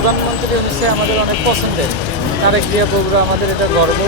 প্রধানমন্ত্রী হচ্ছে আমাদের অনেক পছন্দের। তারেক জিয়া বগুড়া আমাদের এটা গর্ব।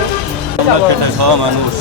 আমরা খেটে খাওয়া মানুষ,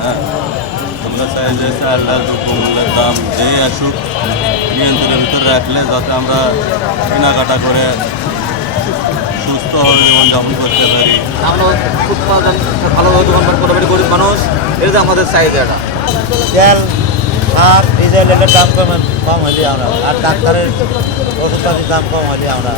হ্যাঁ, আমরা চাই যে চাল ডাল দ্রব্যমূল্যের দাম যেই আসুক নিয়ন্ত্রণের ভিতরে রাখলে যাতে আমরা কেনাকাটা করে সুস্থভাবে জীবনযাপন করতে পারি। আমরা উৎপাদন ভালোভাবে দোকানপাট করতে পারি, গরিব মানুষ, এটা আমাদের চাহিদাটা। তেল আর ডিজেলের দাম কম হলে আমরা, আর ডাক্তারের ওষুধপাতির দাম কম হলে আমরা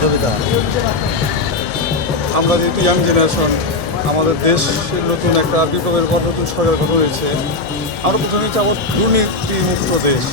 সুবিধা হয়। আমরা যেহেতু ইয়াং জেনারেশন, আমাদের দেশ নতুন একটা বিপ্লবের পর নতুন সরকার গঠন হয়েছে। আমরা প্রথমেই চাবো দুর্নীতিমুক্ত দেশ।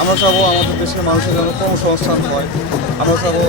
আমরা চাবো আমাদের দেশের মানুষের যেন কর্মসংস্থান হয়। আমরা চাবো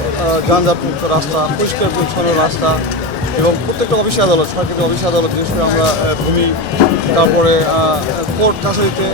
যানজটমুক্ত রাস্তা, পরিষ্কার পরিচ্ছন্ন রাস্তা এবং প্রত্যেকটা অফিস আদালত, সরকারি অফিস আদালত, বিশেষ করে আমরা ভূমি, তারপরে কোর্ট কাছারিতে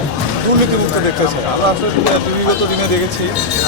দুর্নীতিমুক্ত দেখতে চাই। আমরা আসলে বিগত দিনে দেখেছি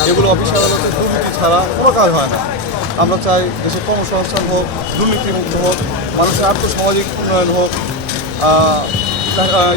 এগুলো অফিস আদালতে দুর্নীতি ছাড়া কোনো কাজ হয় না। আমরা চাই দেশে কর্মসংস্থান হোক, দুর্নীতিমুক্ত হোক, মানুষের আর্থসামাজিক উন্নয়ন হোক,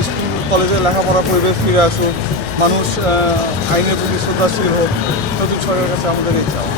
স্কুল কলেজে লেখাপড়ার পরিবেশ ফিরে আসুক, মানুষ আইনের প্রতি শ্রদ্ধাশীল হোক। নতুন সরকারের কাছে আমাদের এই চাওয়া।